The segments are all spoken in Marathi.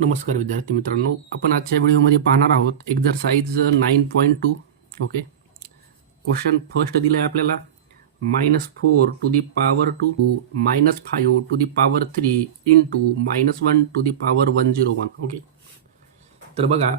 नमस्कार विद्यार्थी मित्रांनो, आपण आजच्या व्हिडिओमध्ये पाहणार आहोत एक्झरसाइज 9.2. ओके, क्वेश्चन फर्स्ट दिला आहे आपल्याला -4 to the power 2 -5 to the power 3 into -1 to the power 101. Okay, तर बघा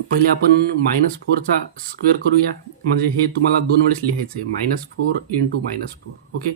पहिले आपण -4चा स्क्वेअर करूया. म्हणजे हे तुम्हाला दोन वेळेस लिहायचं आहे, -4 इंटू -4. ओके,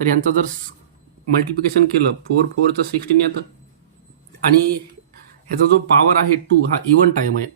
तर यांचा जर मल्टिप्लिकेशन केलं 4 4चं 16 येतं आणि ह्याचा जो पॉवर आहे 2 हा इवन टाईम आहे.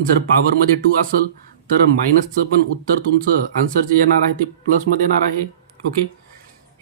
जर पॉवरमध्ये 2 असेल तर मायनसचं पण उत्तर तुमचं आन्सर जे येणार आहे ते प्लसमध्ये येणार आहे. ओके,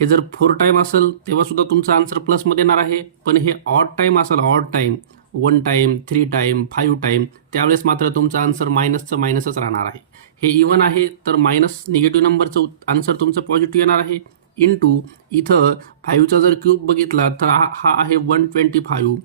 हे जर 4 टाईम असेल तेव्हासुद्धा तुमचं आन्सर प्लसमध्ये येणार आहे. पण हे ऑड टाईम असेल, odd time 1 time 3 time 5 time, त्यावेळेस मात्र तुमचं आन्सर मायनसच राहणार आहे. हे इवन आहे तर मायनस निगेटिव्ह नंबरचं आन्सर तुमचं पॉझिटिव्ह येणार आहे. इंटू इथं 5चा जर क्यूब बघितला तर हा आहे 125.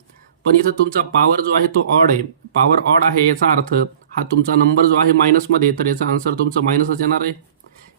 पण इथं तुमचा पॉवर जो आहे तो ऑड आहे, पॉवर ऑड आहे, याचा अर्थ हा तुमचा नंबर जो आहे मायनसमध्ये, तर याचा आन्सर तुमचं मायनसच येणार आहे.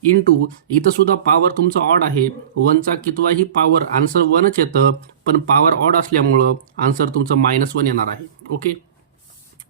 इंटू इथं सुद्धा पॉवर तुमचं ऑड आहे, 1चा कितवाही पॉवर आन्सर 1च येतं, पण पॉवर ऑड असल्यामुळं आन्सर तुमचं -1 येणार आहे. ओके,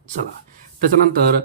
चला त्याच्यानंतर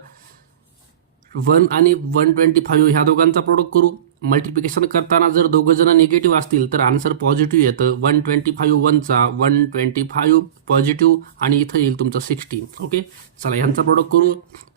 1 आणि 125 ह्या दोघांचा प्रोडक्ट करू. मल्टिप्लिकेशन करताना जर दोघं जण निगेटिव्ह असतील तर आन्सर पॉझिटिव्ह येतं. 125 1चा 125 पॉझिटिव्ह आणि इथं येईल तुमचं 16. ओके, चला ह्यांचा प्रोडक्ट करू.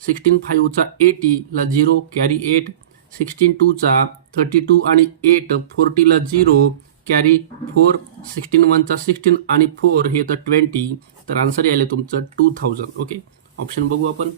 16 5चा 80ला 0 कॅरी 8, 16 2चा 32 आणि 8 40ला 0 कॅरी 4, 16 1चा 16 आणि 4 हे तर 20, तर आन्सर यायला तुमचं 2000. ओके, ऑप्शन बघू आपण.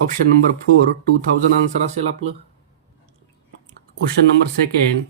ऑप्शन नंबर 4 2000 आन्सर असेल आपलं. Question number second,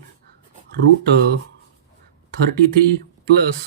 √33 plus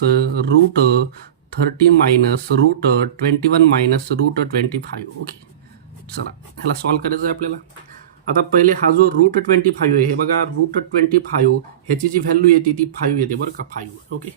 √30 minus √21 minus √25. Okay, चला ह्याला सॉल्व करायचं आहे आपल्याला. आता पहिले हा जो √25 आहे, हे बघा √25 ह्याची जी व्हॅल्यू येते ती 5 येते बरं का, 5. ओके,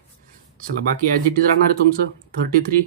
चला बाकी ॲज इट इज राहणार आहे तुमचं 33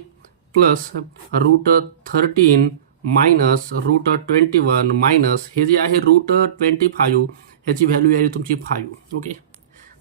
प्लस √13 मायनस √21 मायनस हे जे आहे √25 ह्याची व्हॅल्यू आहे तुमची 5. ओके,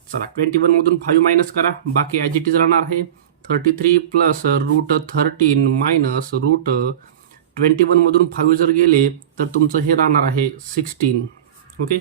चला 21मधून 5 मायनस करा, बाकी ॲज इट इज राहणार आहे 33 प्लस √13 मायनस √21मधून 5 जर गेले तर तुमचं हे राहणार आहे 16. ओके,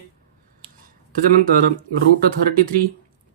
त्याच्यानंतर √33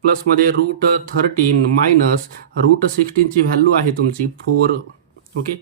प्लसमध्ये √13 मायनस √16ची व्हॅल्यू आहे तुमची 4. ओके,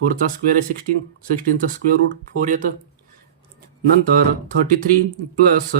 4चा स्क्वेअर आहे 16, 16चं स्क्वेअर रूट 4 येतं. नंतर 33 प्लस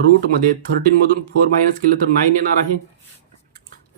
रूटमध्ये 13मधून 4 मायनस केलं तर 9 येणार आहे.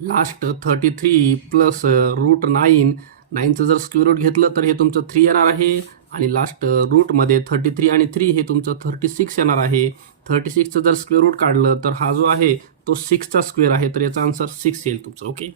लास्ट 33 प्लस √9, 9चं जर स्क्वेअर रूट घेतलं तर हे तुमचं 3 येणार आहे. आणि लास्ट रूटमध्ये 33 आणि 3 हे तुमचं 36 येणार आहे. 36चं जर स्क्वेअर रूट काढलं तर हा जो आहे तो 6चा स्क्वेअर आहे, तर याचा आन्सर 6 येईल तुमचं. ओके,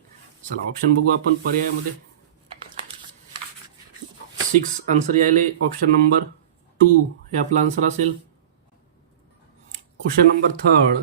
चला ऑप्शन बघू आपण पर्यायामध्ये. 6 आन्सर यायले. ऑप्शन नंबर 2 हे आपला आन्सर असेल. Question number third,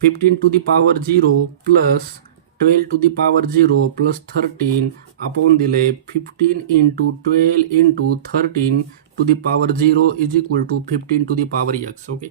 15 to the power 0 plus 12 to the power 0 plus 13 upon दिले 15 into 12 into 13 to the power 0 is equal to 15 to the power x. Okay,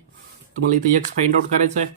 तुम्हाला इथे x फाइंड आउट करायचं आहे.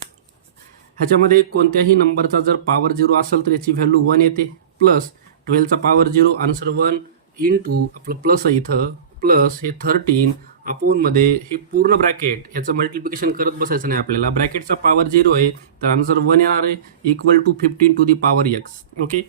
ह्याच्यामध्ये कोणत्याही नंबरचा जर पॉवर 0 असेल तर याची व्हॅल्यू 1 येते. प्लस 12चा पॉवर 0 आन्सर 1 इंटू आपलं प्लस आहे इथं प्लस हे 13 अपोनमध्ये हे पूर्ण ब्रॅकेट, ह्याचं मल्टिप्लिकेशन करत बसायचं नाही आपल्याला. ब्रॅकेटचा पॉवर 0 आहे तर आन्सर 1 येणार आहे, equal to 15 to the power x. Okay,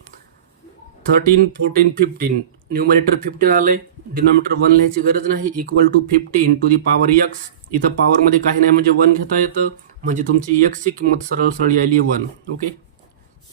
13 14 15 numerator 15 आलं आहे, डिनॉमिनेटर 1 लिहायची गरज नाही, equal to 15 to the power x. इथं पॉवरमध्ये काही नाही म्हणजे 1 घेता येतं, म्हणजे तुमची x ची किंमत सरळ सरळ यायली 1. ओके,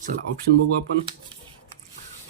चला ऑप्शन बघू आपण.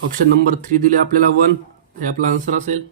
ऑप्शन नंबर 3 दिले आपल्याला 1, हे आपला आन्सर असेल.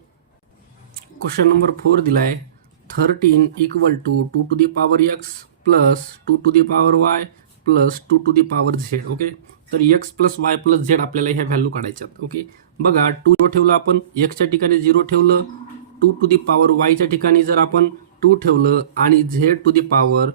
क्वेश्चन नंबर 4 दिला आहे 13 equal to 2 to the power x plus 2 to the power y plus 2 to the power z. Okay, तर x plus y plus z आपल्याला ह्या व्हॅल्यू काढायच्यात. ओके, बघा 2 ठेवलं आपण, xच्या ठिकाणी 0 ठेवलं, 2 टू दी पॉवर yच्या ठिकाणी जर आपण 2 ठेवलं आणि z टू दी पॉवर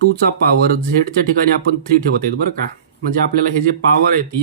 2चा पॉवर झेडच्या ठिकाणी आपण 3 ठेवत आहेत बरं का. म्हणजे आपल्याला हे जे पॉवर आहेत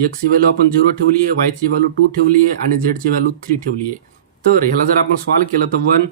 एक्सची व्हॅल्यू आपण 0 ठेवली आहे, वायची व्हॅल्यू 2 ठेवली आहे आणि झेडची व्हॅल्यू 3 ठेवली आहे. तर ह्याला जर आपण सॉल्व केलं तर 1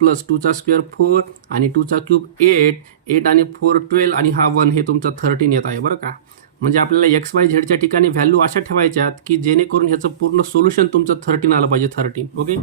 प्लस 2चा स्क्वेअर 4 आणि 2चा क्यूब 8 आणि 4 12 आणि हा 1 हे तुमचा 13 येत आहे बरं का. म्हणजे आपल्याला एक्स वाय झेडच्या ठिकाणी व्हॅल्यू अशा ठेवायच्यात की जेणेकरून ह्याचं पूर्ण सोल्युशन तुमचं 13 आलं पाहिजे 13. ओके.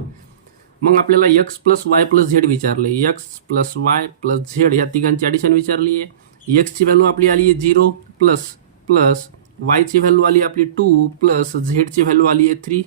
मग आपल्याला x plus y plus Z विचारलं आहे. X plus y plus Z ह्या तिघांची ॲडिशन विचारली आहे. एक्सची व्हॅल्यू आपली आली आहे 0 प्लस वायची व्हॅल्यू आली आपली 2 प्लस झेडची व्हॅल्यू आली आहे 3.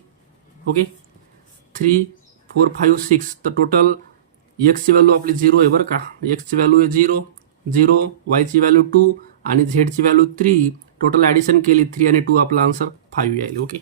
ओके. 3 4 5 6 तर टोटल एक्सची व्हॅल्यू आपली 0 आहे बरं का. एक्सची व्हॅल्यू आहे 0, वायची व्हॅल्यू 2 आणि झेडची व्हॅल्यू 3. टोटल ॲडिशन केली 3 आणि 2 आपला आन्सर 5 येईल. ओके.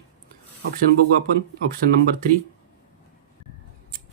ऑप्शन बघू आपण. Option number 3.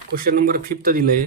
क्वेश्चन नंबर 5 दिलं आहे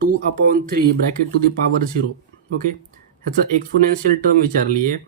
2/3 bracket to the power 0. Okay. ह्याचं एक्सपोनेन्शियल टर्म विचारली आहे.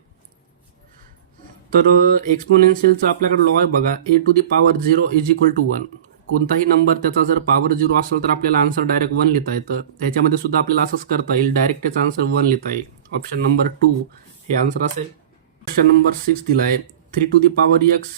तर एक्सपोनेन्शियलचं आपल्याकडे लॉ आहे बघा. a⁴ is equal to 1. कोणताही नंबर त्याचा जर पॉवर 0 असेल तर आपल्याला आन्सर डायरेक्ट 1 लिहिता येतं. त्याच्यामध्ये सुद्धा आपल्याला असंच करता येईल. डायरेक्ट त्याचा आन्सर 1 लिहिता येईल. ऑप्शन नंबर 2 हे आन्सर असेल. क्वेश्चन नंबर 6 दिला आहे 3⁴x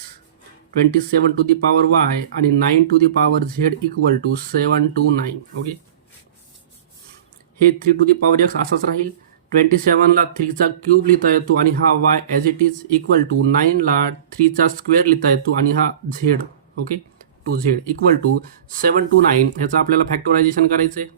27⁴y आणि 9⁴z equal to 7 to 9. Okay. हे 3⁴x असाच राहील. 27ला 3चा क्यूब लिहिता येतो आणि हा y as it is equal to 9ला 3चा स्क्वेअर लिहिता येतो आणि हा z. Okay. 2z equal to 7 to 9. ह्याचं आपल्याला फॅक्टरायझेशन करायचं आहे.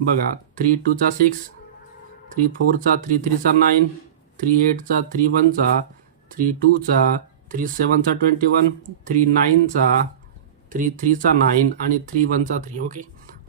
बघा 3 2 6, 3 4 3 3 9, 3 8 3 1 3 2 3 7 21, 3 9 3 3 9 आणि 3 1 3. ओके.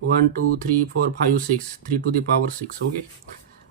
1 2 3 4 5 6 3⁴6. ओके.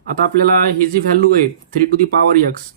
आता आपल्याला ही जी व्हॅल्यू आहे 3⁴x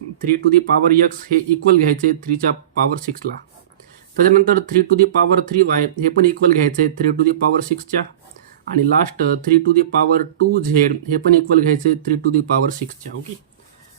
हे इक्वल घ्यायचे 3च्या पॉवर 6ला. त्याच्यानंतर 3⁴3y हे पण इक्वल घ्यायचं आहे 3⁴6च्या. आणि लास्ट 3⁴2z हे पण इक्वल घ्यायचे 3⁴6च्या. ओके.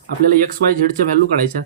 आपल्याला एक्स वाय झेडच्या व्हॅल्यू काढायच्या.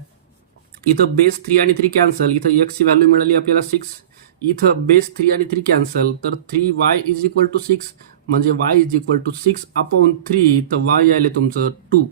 इथं बेस 3 आणि 3 कॅन्सल. इथं एक्सची व्हॅल्यू मिळाली आपल्याला 6. इथं बेस 3 आणि 3 कॅन्सल तर 3y इज इक्वल टू 6 म्हणजे y इज इक्वल टू 6/3. तर y आले तुमचं 2.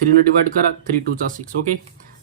3ने डिवाइड करा 3 2 6. ओके.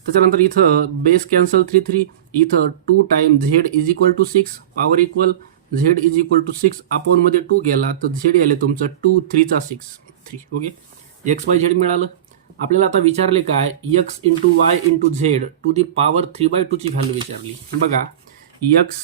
त्याच्यानंतर इथं बेस कॅन्सल 3 3. इथं 2 time z is equal to 6 power equal z is equal to 6/मध्ये 2 गेला तर z आले तुमचं 2 3 6 3. ओके. एक्स वाय झेड मिळालं. आपल्याला आता विचारले काय x into y into z to the power 3/2 ची व्हॅल्यू विचारली. बघा x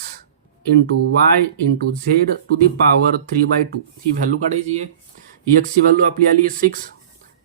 into y into z to the power 3/2 ही व्हॅल्यू काढायची आहे. एक्सची व्हॅल्यू आपली आली आहे 6.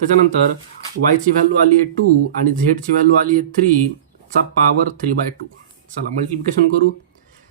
त्याच्यानंतर वायची व्हॅल्यू आली आहे 2 आणि झेडची व्हॅल्यू आली आहे 3चा पॉवर 3/2. चला मल्टिप्लिकेशन करू.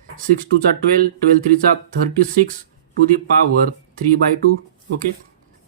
6 2 12, 12 3 36 टू दी पॉवर 3/2. ओके.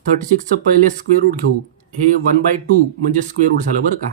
36चं पहिले स्क्वेअर रूट घेऊ. हे 1/2 म्हणजे स्क्वेअर रूट झालं बरं का.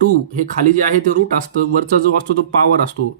2 हे खाली जे आहे ते रूट असतं. वरचा जो असतो तो पॉवर असतो.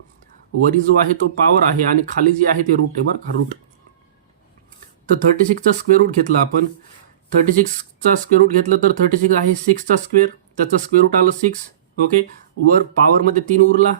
वरी जो आहे तो पॉवर आहे आणि खाली जे आहे ते रूट आहे बरं का रूट. तर 36चा स्क्वेअर रूट घेतला आपण. 36चा स्क्वेअर रूट घेतलं तर 36 आहे 6चा स्क्वेअर. त्याचं स्क्वेअर रूट आलं 6. ओके. वर पॉवरमध्ये 3 उरला.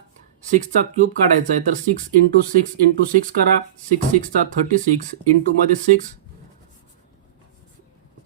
6चा क्यूब काढायचा आहे तर 6 इंटू 6 इंटू 6 करा. 6 6 36 इंटूमध्ये 6.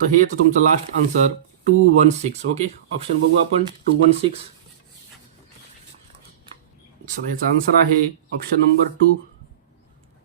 तर हे येतं तुमचं लास्ट आन्सर 216. ओके. ऑप्शन बघू आपण 216. चला याचा आन्सर आहे ऑप्शन नंबर 2.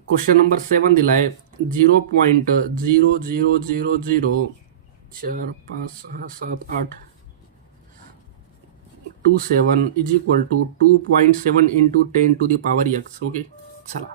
क्वेश्चन नंबर 7 दिला आहे 0.000456782 is equal to 2.7 into 10 to the power x. Okay. चला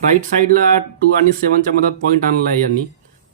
राईट साईडला 2 आणि 7च्या मधात पॉईंट आणला आहे यांनी.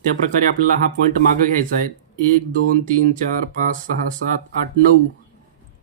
त्याप्रकारे आपल्याला हा पॉईंट मागं घ्यायचा आहे. 1 2 3 4 5 6 7 8 9.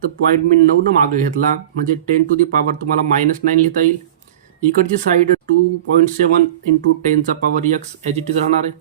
तर पॉईंट मी 9 मागं घेतला म्हणजे 10 टू दी पॉवर तुम्हाला -9 लिहिता येईल. इकडची साईड 2.7 इंटू 10चा power x as it is राहणार आहे.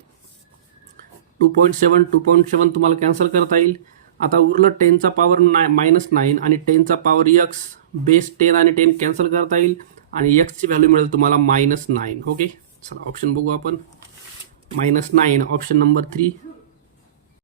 2.7 तुम्हाला कॅन्सल करता येईल. आता उरलं 10चा पॉवर -9 आणि 10चा पॉवर x. बेस 10 आणि 10 कॅन्सल करता येईल आणि एक्सची व्हॅल्यू मिळेल तुम्हाला -9. ओके. चला ऑप्शन बघू आपण. -9 ऑप्शन नंबर 3.